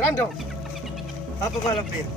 Grandong. Apa malampir?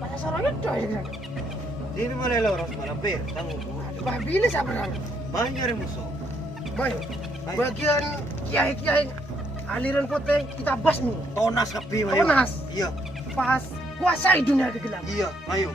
Pada sorongnya doy grandong. Sini mulai loros malampir. Tangguh. Bah bilis apa rang? Banyak yang musuh. Bayo. Bagian kiai-kiai aliran putih kita basmi. Tonas kapi mayu. Tonas. Iya. Pas kuasai dunia kegelap. Iya, mayu.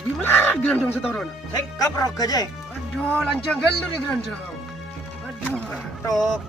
Gimana grandong setoron? Saya kaprok aja. Aduh, lancang galur nih grandong. Aduh. Tok.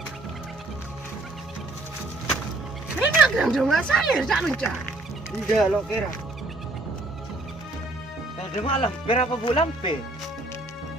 Ini grandong asalir tak mencah. Tidak lo kira. Ada malam, berapa bulan pe?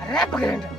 Ada apa grandong?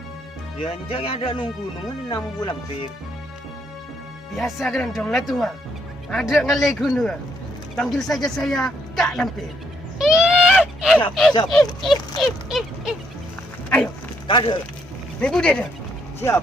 Ya anjay ada nunggu 6 bulan pe. Biasa grandong lah tua. Ada ngalai gunung. Panggil saja saya Kak Lampir. Siap, siap. Ayo, Kade. Ibu Deda. Siap.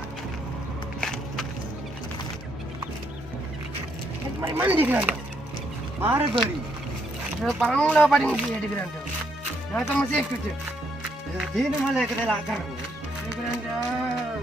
Mari mandi grandong. Mari bari. Ada panglah paling dia di grandong. Datang masih ikut je. Ya, sini malah kita lakar. Di grandong.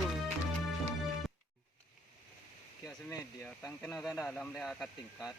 Kias media, tangkena dalam dia akad tingkat.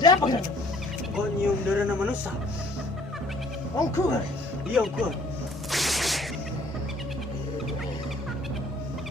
Ada apa grandong? Oh, nyium darah manusia. Ongkur. Iya, gua.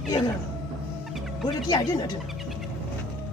Iya grandong. Boleh kiai dia nak.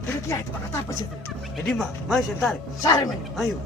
Boleh kiai itu kata apa sih? Jadi mah, mari sentar. Sari man. Ayo.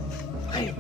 Ayo.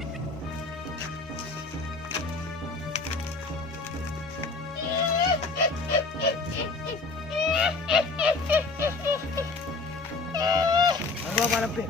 Apa malam pe?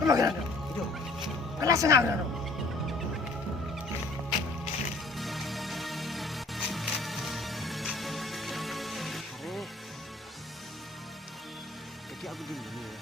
Apa grandong? Hidup. Alas sana grandong. Jadi aku dulu ya.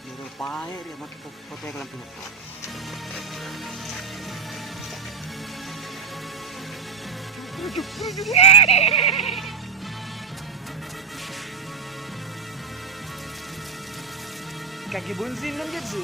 Dia rupanya dia makin foto yang lampu. Kaki bunsin kan gitu.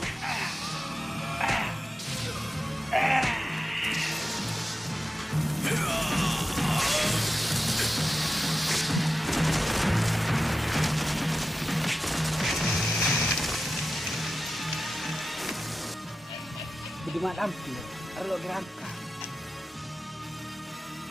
Budi malam tu, arlo gerangka.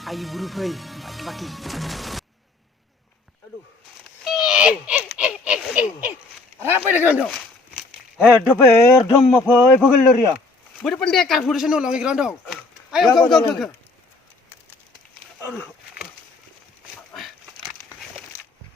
Ayu buru hei, paki-paki. Aduh. Apa ini grandong? Doper dom apa begeler ya? Budi pendekar, budi senolong grandong. Ayo, Ya, go. tolong. Aduh.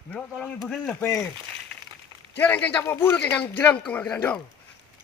Bro tolong begeler pe. Jarang keng capo buru keng jeram kong grandong.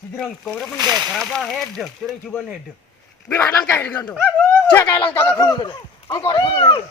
Sidrang kau dah pendekar apa head? Sidrang cubaan head. Bima langkah di grandong. Jaga langkah ke gunung. Engkau ada gunung.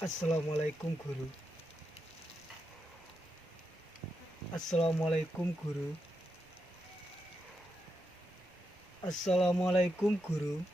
Assalamualaikum guru. Assalamualaikum guru. Assalamualaikum guru.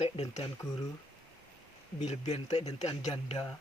Tek dentian guru. Bilbian tek dentian janda.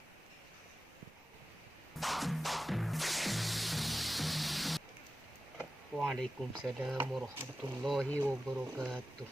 Waalaikumsalam warahmatullahi wabarakatuh.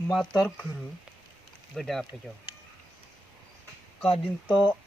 Matar guru. Beda apa jo? Kadinto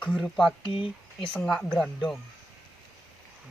guru paki isengak grandong.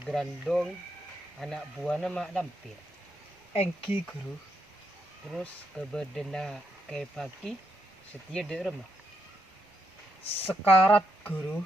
Grandong anak buahnya mak lampir. Engki guru. Terus kebedena kayak pagi setia di rumah. Sekarat guru.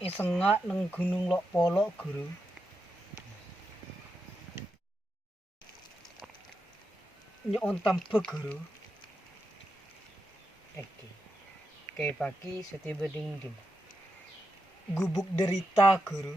Isengak neng gunung lok polok guru. Nyon tampe guru. Oke. Kayak pagi setia beding di. Gubuk derita guru.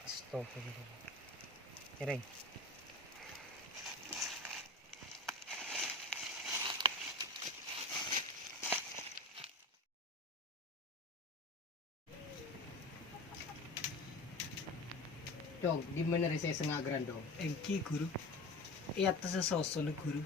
Astagfirullah. Ireng. Dong, di mana saya sengah grandong? Engki guru. Iya atas sosok guru.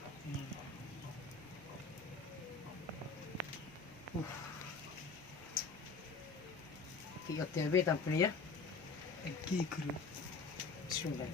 Ki OTW tampil ya. Engki guru. Sudah.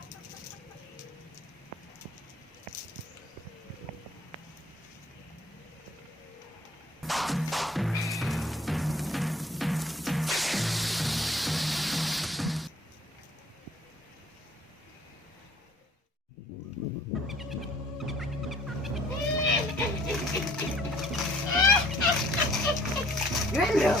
Grandong,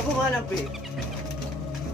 Apa malam pe?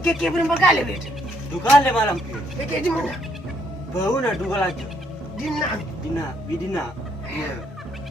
keke berapa kali bet? Dukale malam pe. Keke di mana? Bau na dukal aja. Di nang. Bidina. Iya.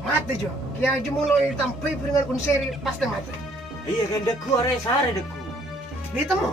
Mate jo. Kia jumulo ini tampai peringat unseri pasti mate. Iya kan deku are sare deku. Betemu.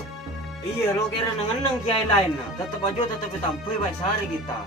Iya lo kira nang kiai lain na. Tetep aja tetep tampai baik sare kita.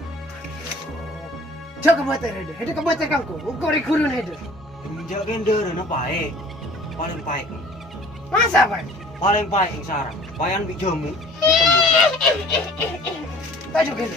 Jaga buat hede. Hede ke buat kangku. Ukor ikurun hede. Menjak gender na pae. Paling pae. Masa pak? Paling pae ing sarang. Payan bi jamu. Tajuk hede.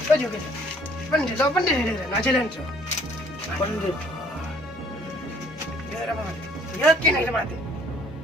Pendek hede. Nah jalan jo. Pendut. Ya apa mate? Yakin hede mate.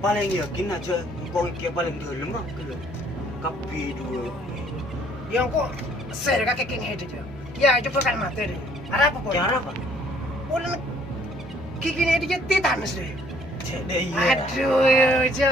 Paling yakin aja kau kia paling dalam ah kalau. Kapi dua. Yang kok ser kakek king hede jo. Ya itu bukan mate deh. Ada apa kok? Cara apa? Ulan kiki hede je titanus deh. Jadi Aduh ya jo.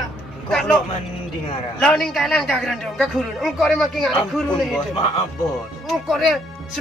kalau mandi ngara. Lau ning kalang tak grandong, ka kurun. Engkau makin ngari kurun Bos, itu. maaf bos. Engkau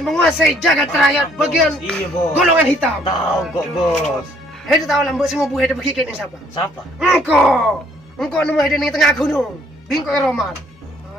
menguasai jagat raya bagian Iya bos. golongan hitam. Tahu kok bos. Hede tahu lambat semua buah hede begitu ni siapa? Siapa? Engkau nemu hede ning tengah gunung. Bingkok Roman.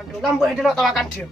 Aduh, lambat hede lo tawakan dia.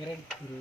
Ireng guru.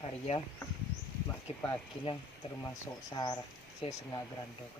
Arya, maki pagi nang termasuk sarah. Saya sengah grandong.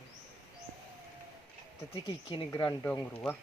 Teti kini grandong ruah.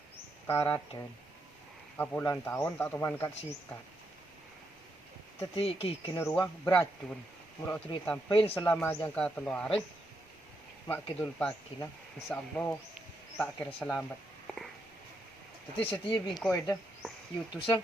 Taraden. Apulan tahun tak teman kat sikat. Teti kini ruah beracun. Murah turi tampil selama jangka telu hari. Mak kidul pagi nang. Insyaallah tak kira selamat. Teti setia bingko eda. Yutusang.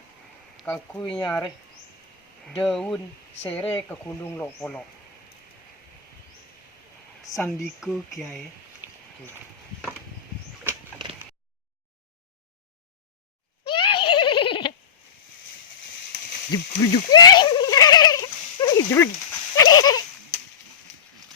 Kangku nyare. Daun sere ke gunung lok polok. Sandiku kiai.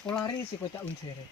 Polari si kocak unsere.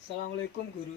Assalamualaikum guru.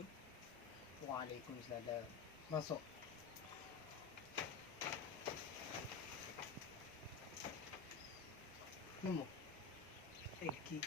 Waalaikumsalam. Masuk. Nemu. Engki.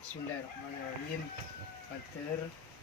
Bismillahirrahmanirrahim. Panter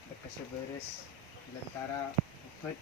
bekas beres lentara upet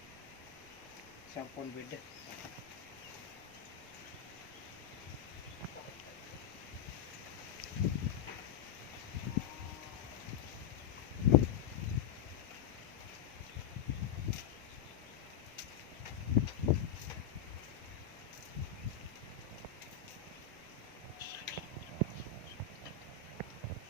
sampun beda.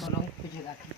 Tolong pijat aku.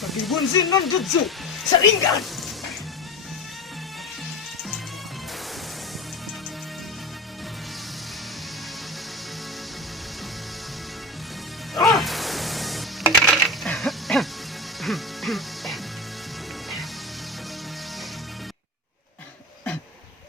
Kaki bunsin non jutsu. Seringan.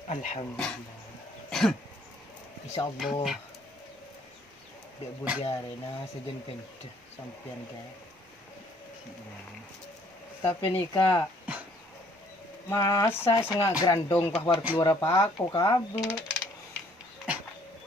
Alhamdulillah. Insyaallah. Dek budiare na sejen pente sampean kae. Tapi nikah masa sengak grandong pahwar keluar apa aku kabe.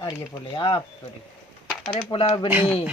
Arya boleh apa dik? Arya pola beni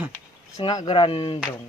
sengak grandong.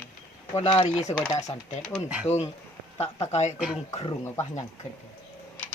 Pola arya segocak santet untung tak takai kerung kerung apa nyangket.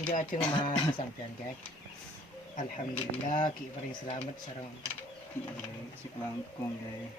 Dia aja ngomong sampean kae. Alhamdulillah ki paling selamat sareng. Si langkung guys.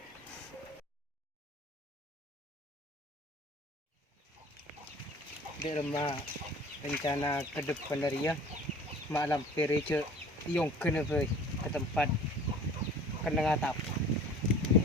Di rumah rencana ke depan dari ya malam perice yang kena ke tempat kena atap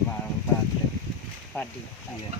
Malam pate. padi. Iya.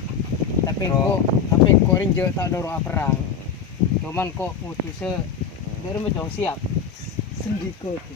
Tapi Oh. kok rinje tak dorong perang. Cuman kok putusnya dari macam siap. Sendiko tu.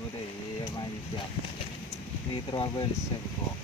Udah iya maju siap. Ini terabel kok.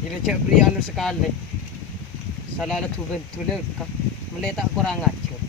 Jadi cak beri anu sekali. Salah tu bentul kak meletak kurang ajar.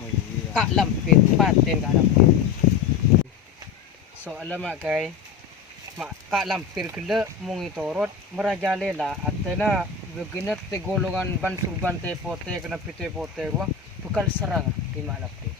Oh iya. Kak lampir paten kak lampir. Soalnya mak kai mak kak lampir kele mungi torot merajalela atena begini te golongan ban surban te pote kena pite pote ruang bekal serang di mak lampir.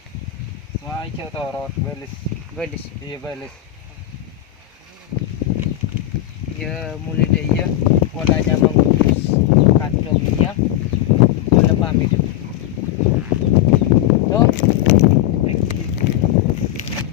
Wah, ijo torot belis. Belis Iya belis. ya mulai deh ya wadahnya mengutus kantong ya boleh pamit so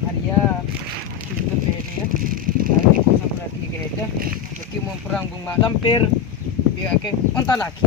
Arya kita beda ya nanti kau berarti kita meski mau perang bung mak lampir dia ke onta lagi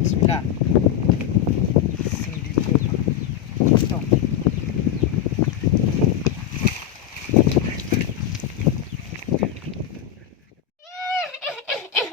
Bismillah so.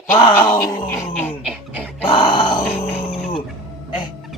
Bau. Bau.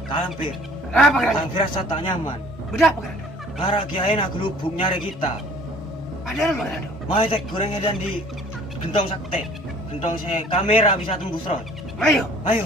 Kalampir. Apa kan? Kalampir rasa tak nyaman. Beda apa kan? Gara kiai nak gelubuk nyari kita. Ada apa kan? Mau tek goreng edan di gentong sakte. Gentong saya kamera bisa tembus ron. Ayo. Ayo.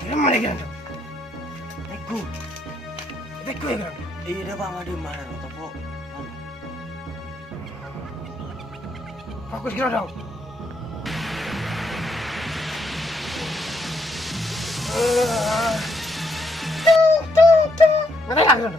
Kira mana kan? Teku. Teku ya kan? Iya dah pak madu mana ron topo. Fokus kira dong. Mana lagi kan?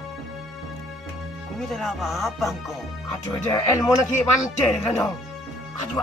Kumi tak apa-apa kau. Aduh ada ilmu lagi pandai kan dong. Aduh.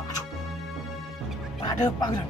Ada apa kan?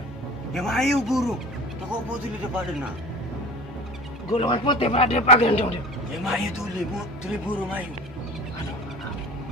Yang ayu guru. Tak kau putih di depan dena. Golongan putih berada apa kan dong? Yang ayu tuli buru ayu.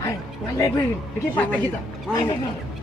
Ayo, ngalebin. Lagi patah kita. Ayo.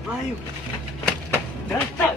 Ayu. Dasar.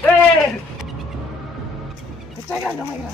Kecayan dong, ayo.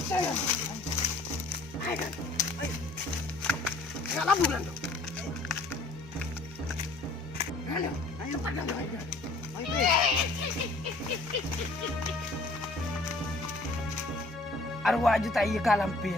Kecayan. Ayo kan. Ayo. Nggak labu kan dong. Ayo. Ayo pakai dong. Ayo. Arwah juta iya kalampir.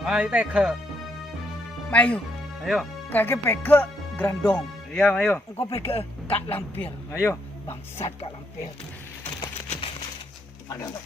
Ayo teke. Mayu, Ayo. kage peke grandong. Iya, ayo. Engkau peke kak lampir. Ayo. Bangsat kak lampir. Ada enggak?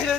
Ayo.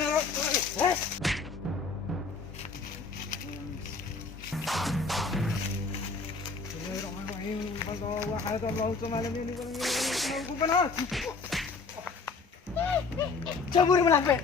Cabur melampir.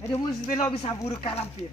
Ada musuh lo bisa buruk kalampir.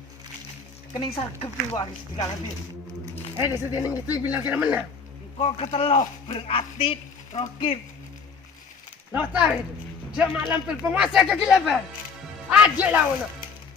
Kening sarkep nih gua harus kalampir. Di setiap itu bilang kira menang. Kau keteloh beratit rokib. Lo tahu itu. Jemaah lampir penguasa kegilapan. Aja lawan.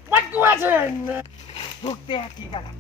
Buat gua aja. Bukti hati kalah.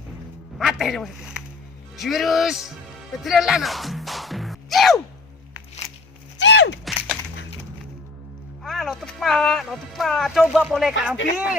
Mati dia maksudnya. Jurus Petrian Lana. Ciu! Ciu! lo tepat coba boleh kalampir coba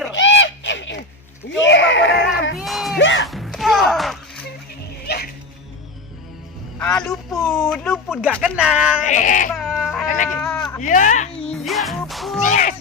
boleh kalampir luput gak kena Ada lagi. Iya. luput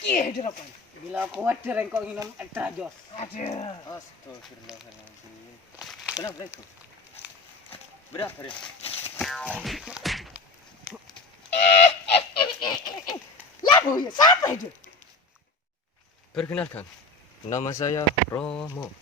Iya, derapan. Bila kuat dereng kok nginum ekstra jos. Aduh. Astagfirullahaladzim. Assalamualaikum. Berapa ya? Ya bu, ya siapa itu? Perkenalkan, nama saya Romo.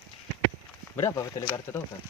Berapa betul kartu tahu kan?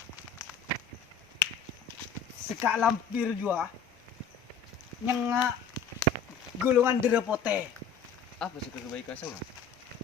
Sekak lampir juga. Nyengak golongan derepote. Apa sih kebaikan sangat?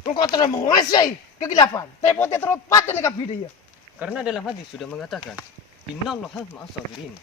Engkau telah menguasai kegelapan. Tepote terus patah dengan video. Karena dalam hadis sudah mengatakan, Innallaha ma'as-sabirin.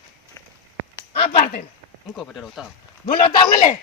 Apa artinya? Engkau pada tahu. Mulut tahu ngele.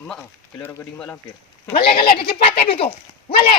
Maaf, kelihatan gading mak lampir. Ngele dikit patah itu. Ngele.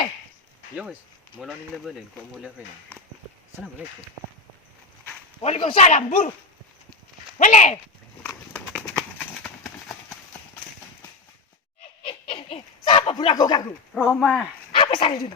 Ya wes, mula ning labelin kok mulia kena. Assalamualaikum. Waalaikumsalam, buruk. Ngele. Siapa beragu-gagu? Roma, Apa salah itu?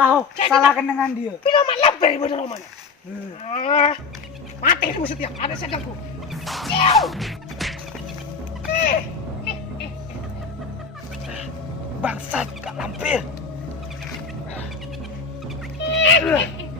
tahu salah kenangan dia. Bila mak lampir ibu dalam mana? Mati kamu setiap ada sedangku. Bangsat Kak Lampir.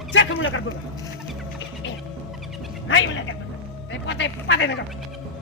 Jaga mulakan bola. Ayo mulakan bola. Tepote patah dengan kamu.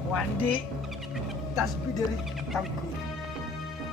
Wandi tasbih dari tangku.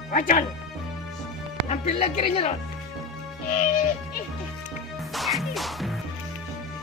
Wajan. Ambil lagi nyerot.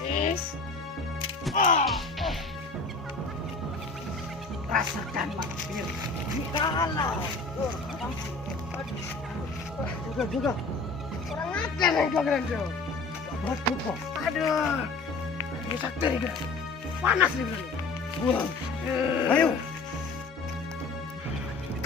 Yes. Rasakan Lampir. Kalah. Juga. Orang ajar yang kau keren tuh. Betul kok. Aduh. Ini sakti nih. Panas nih bener. Buang. Ayo.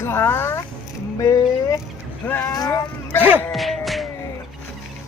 Lambe.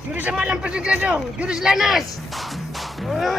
Jurus semalam pergi dong. Jurus lanas.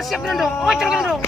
Siap dong. Oh, cerita dong.